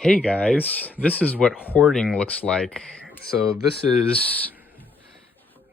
Hey guys, this is what hoarding looks like. So this is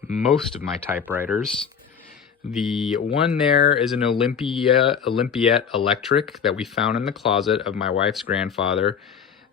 most of my typewriters. The one there is an Olympiette electric that we found in the closet of my wife's grandfather.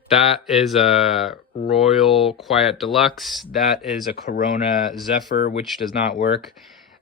That is a Royal Quiet Deluxe. That is a Corona Zephyr, which does not work.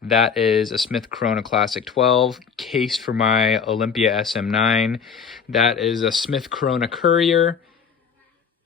That is a Smith Corona Classic 12, case for my Olympia SM9. That is a Smith Corona Courier.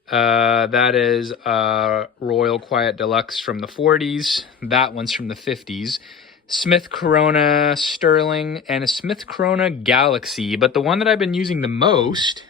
That is a Royal Quiet Deluxe from the 40s. That one's from the 50s. Smith Corona Sterling and a Smith Corona Galaxy. But the one that I've been using the most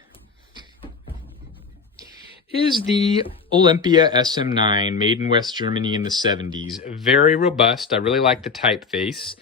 is the Olympia SM9, made in West Germany in the 70s. Very robust. I really like the typeface.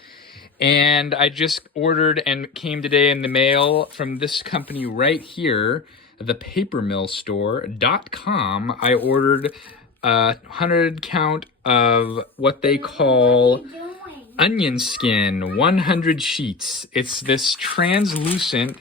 And I just ordered and came today in the mail from this company right here, thepapermillstore.com. I ordered a 100 count of what they call onion skin, 100 sheets. It's this translucent,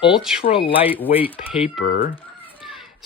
ultra lightweight paper,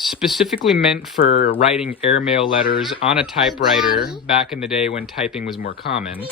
specifically meant for writing airmail letters on a typewriter back in the day when typing was more common.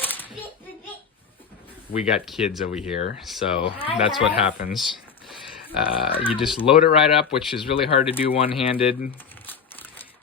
We got kids over here, so that's what happens. You just load it right up, which is really hard to do one-handed.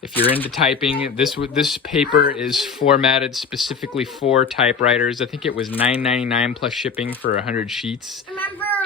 If you're into typing, this paper is formatted specifically for typewriters. I think it was $9.99 plus shipping for 100 sheets.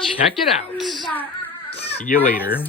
Check it out. See you later.